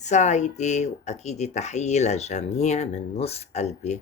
سعيدة وأكيد تحية للجميع من نص قلبي.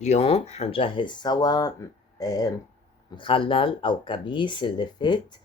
اليوم حنجهز سوا مخلل أو كبيس اللفت.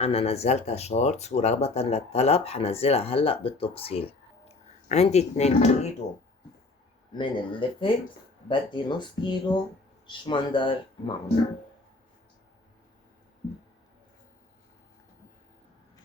أنا نزلتها شورتس ورغبة للطلب حنزلها هلأ بالتفصيل. عندي 2 كيلو من اللفت، بدي نص كيلو شمندر معهم.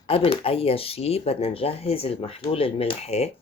قبل أي شي بدنا نجهز المحلول الملحي.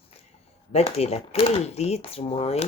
بدي لكل لتر مي،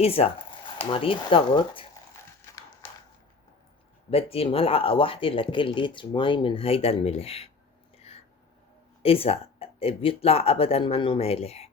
إذا مريض ضغط بدي ملعقة واحدة لكل لتر مي من هيدا الملح. إذا بيطلع أبدا منه مالح.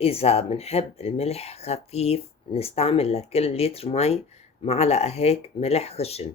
إذا بنحب الملح خفيف نستعمل لكل لتر مي معلقة هيك ملح خشن.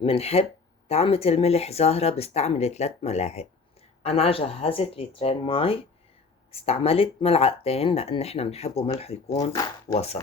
بنحب طعمة الملح ظاهرة بستعمل 3 ملاعق. أنا جهزت لترين مي، استعملت ملعقتين لأن احنا بنحبه ملحه يكون وسط.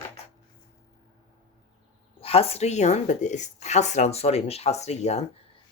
وحصريا مش حصريا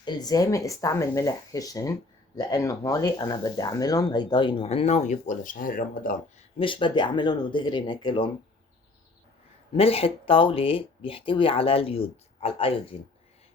الزامي استعمل ملح خشن، لانه هولي انا بدي اعملهم ليضاينوا عنا ويبقوا لشهر رمضان، مش بدي اعملهم ودغري ناكلهم. ملح الطاولة بيحتوي على اليود، على الايودين.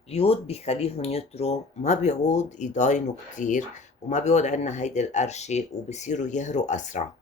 اليود بيخليهم يطروا، ما بيعود يضاينوا كتير، وما بيعود عنا هيدي القرشة وبصيروا يهروا اسرع.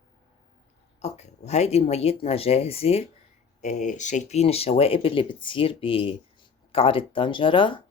اوكي، وهيدي ميتنا جاهزة. شايفين الشوائب اللي بتصير بقعر الطنجرة؟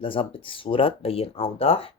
لظبط الصورة تبين أوضح.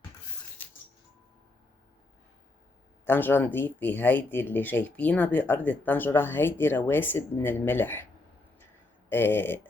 طنجرة نضيفة، هيدي اللي شايفينها بأرض الطنجرة هيدي رواسب من الملح،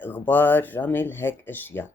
غبار رمل هيك أشياء.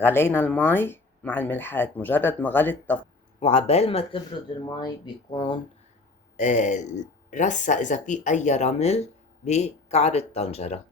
غلينا المي مع الملحات، مجرد ما غلت وعبال ما تبرد المي بيكون رسى إذا في أي رمل بقعر الطنجرة.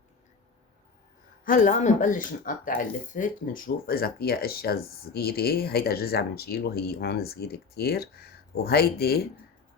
هلا منبلش نقطع اللفت، منشوف اذا فيها اشياء صغيرة. هيدا جزع منشيله، هي هون صغيرة كتير، وهيدي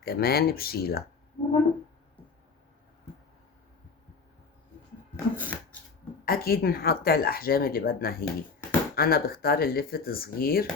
كمان بشيلها. اكيد بنقطع الاحجام اللي بدنا هي. انا بختار اللفت صغير.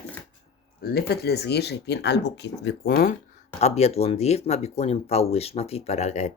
اللفت الصغير شايفين قلبه كيف بيكون ابيض ونضيف، ما بيكون مفوش، ما في فراغات.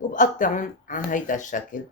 وبقطعهم على هيدا الشكل.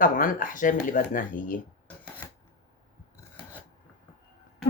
طبعا الاحجام اللي بدنا هي،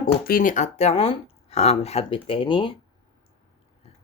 وفيني اقطعهم. هعمل حبة تاني،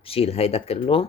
بشيل هيدا كله.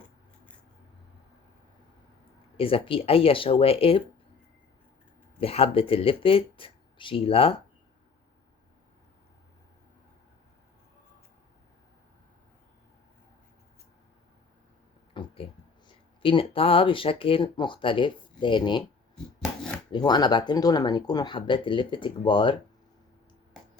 إذا في أي شوائب بحبة اللفت بشيلها. أوكي، في نقطعها بشكل مختلف تاني، اللي هو أنا بعتمده لما يكونوا حبات اللفت كبار،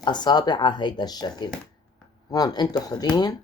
أصابع على هيدا الشكل. هون أنتو حرين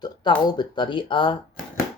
تقطعوا بالطريقة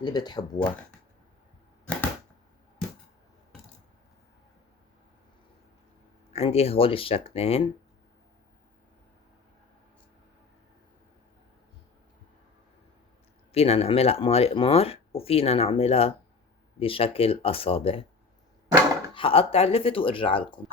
اللي بتحبوها. عندي هول الشكلين. فينا نعملها قمار قمار، وفينا نعملها بشكل أصابع. حقطع اللفت وارجع لكم.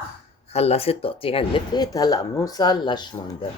خلصت تقطيع اللفت، هلأ بنوصل للشمندر.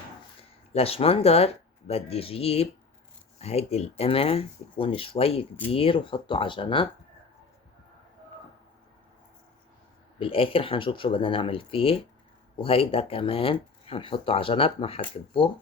للشمندر بدي جيب هيدي القمع يكون شوي كبير وحطه على جنب. بالاخر حنشوف شو بدنا نعمل فيه. وهيدا كمان حنحطه على جنب، ما حكبه.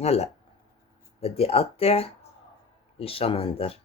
هلا بدي اقطع الشمندر.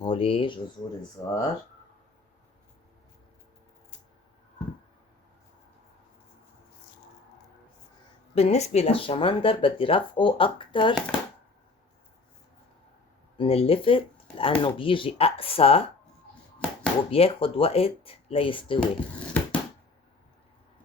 هولي جذور صغار. بالنسبة للشمندر بدي رفقه أكتر من اللفت، لأنه بيجي أقسى وبياخد وقت ليستوي.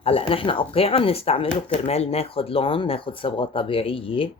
هلا نحن اوكي عم نستعمله كرمال ناخد لون، ناخد صبغة طبيعية،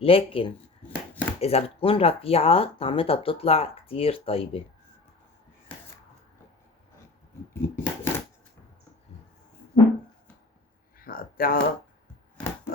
لكن إذا بتكون رفيعة طعمتها بتطلع كتير طيبة. هقطعها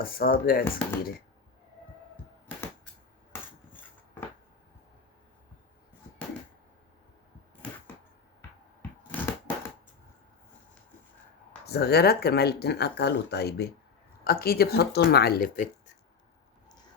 أصابع صغيرة. صغيرة كرمال تنأكل وطيبة، أكيد بحطهم مع اللفت.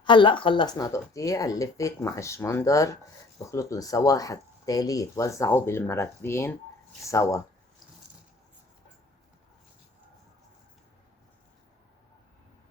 هلأ خلصنا تقطيع اللفت مع الشمندر، بخلطهم سوا حتى يتوزعوا بالمرتبين سوا.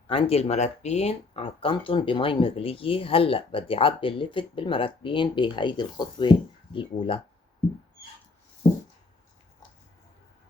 عندي المرتبين عقمتهم بمي مغلية. هلأ بدي عبي اللفت بالمرتبين بهيدي الخطوة الأولى.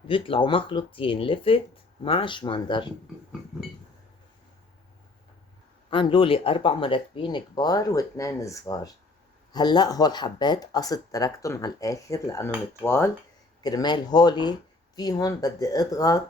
بيطلعوا مخلوطين لفت مع شمندر. عملولي 4 مرتبين كبار و2 صغار. هلأ هول حبات قصد تركتن على الآخر لأنهم طوال، كرمال هولي فيهن بدي اضغط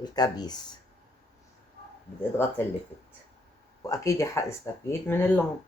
الكبيس، بدي اضغط اللفت، وأكيد حاستفيد من اللون.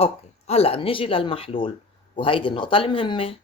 اوكي، هلأ بنيجي للمحلول، وهيدي النقطة المهمة.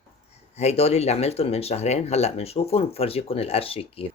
هيدول اللي عملتن من شهرين، هلأ بنشوفن وبفرجيكن القرشة كيف.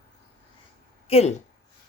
كل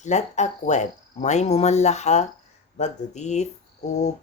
3 أكواب مي مملحة بدي ضيف كوب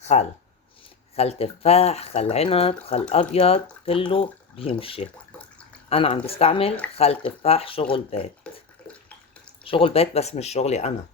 خل. خل تفاح، خل عنب، خل أبيض، كله بيمشي. أنا عم بستعمل خل تفاح شغل بيت. شغل بيت بس مش شغلي أنا.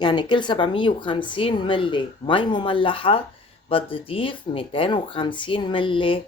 يعني كل 750 ملي مي مملحة بدي ضيف 250 ملي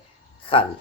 خل.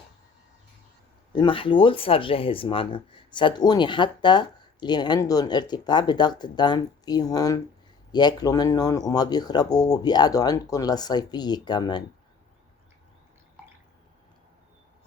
المحلول صار جاهز معنا. صدقوني حتى اللي عندهم ارتفاع بضغط الدم فيهم ياكلوا منهم وما بيخربوا وبيقعدوا عندكم للصيفية كمان.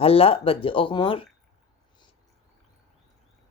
هلأ بدي أغمر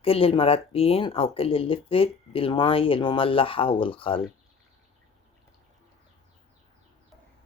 كل المرتبين أو كل اللفت بالمي المملحة والخل.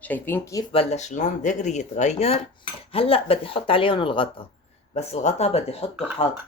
شايفين كيف بلش اللون دغري يتغير؟ هلأ بدي أحط عليهم الغطا، بس الغطا بدي أحطه حاط،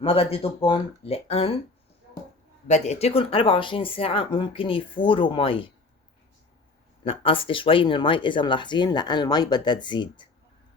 ما بدي ضبهم لأن بدي اتركهم 24 ساعة ممكن يفوروا مي. نقصت شوي من المي إذا ملاحظين لأن المي بدها تزيد.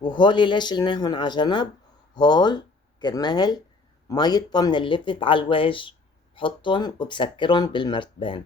وهولي ليش شلناهن على جنب؟ هول كرمال ما يطفى من اللفت على الوجه، بحطن وبسكرن بالمرتبان.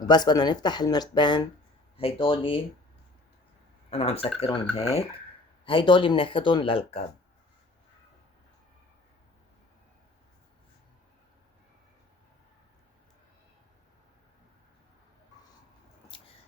وبس بدنا نفتح المرتبان، هيدولي أنا عم سكرن هيك، هيدولي بناخدن للكب.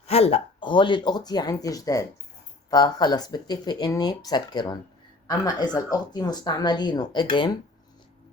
هلأ هولي الأغطية عندي جداد، فخلص بتفق إني بسكرن. أما إذا الأغطية مستعملينه قدم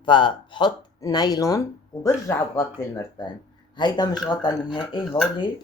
فبحط نايلون وبرجع بغطي المرتبان. هيدا مش غطا نهائي، هولي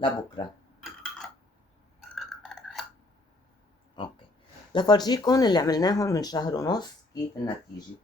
لبكرة. اوكي، لفرجيكم اللي عملناهم من شهر ونص كيف النتيجة.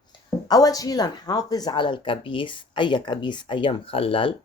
أول شي لنحافظ على الكبيس، أي كبيس أي مخلل،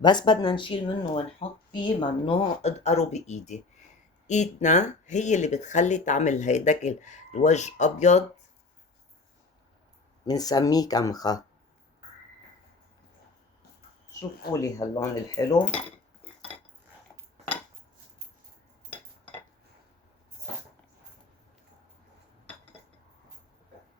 بس بدنا نشيل منه ونحط فيه، ممنوع اضقره بإيدي. إيدنا هي اللي بتخلي تعمل هيداك الوجه أبيض، بنسميه كمخة. شوفوا لي هاللون الحلو.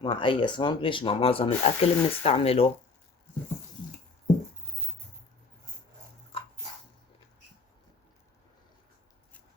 مع أي ساندويش، مع معظم الأكل بنستعمله.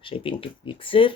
شايفين كيف بيكسر؟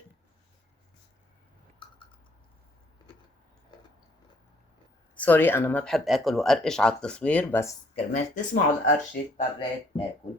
سوري أنا ما بحب آكل وأرقش على التصوير، بس كرمال تسمعوا القرشة اضطريت آكل.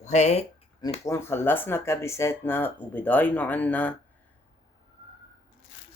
وهيك بنكون خلصنا كبساتنا وبضاينوا عنا.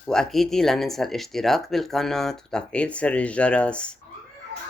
وأكيد لا ننسى الاشتراك بالقناة وتفعيل زر الجرس.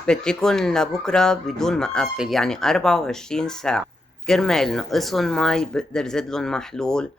بديكن لبكرة بدون ما أقفل، يعني 24 ساعة. كرمال نقصن مي بقدر زدلن محلول،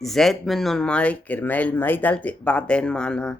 زاد منن مي كرمال ما يدلدق بعدين معنا،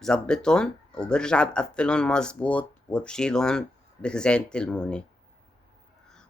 بظبطن وبرجع بقفلن مزبوط وبشيلن بخزانة المونة.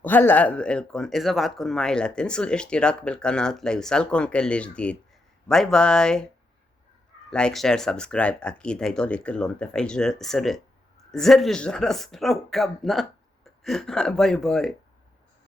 وهلأ بقلكن إذا بعدكن معي لا تنسوا الاشتراك بالقناة ليوصلكن كل جديد. باي باي. لايك شير سبسكرايب، اكيد هيدول كلهم تفعيل زر الجرس ركبنا. باي باي.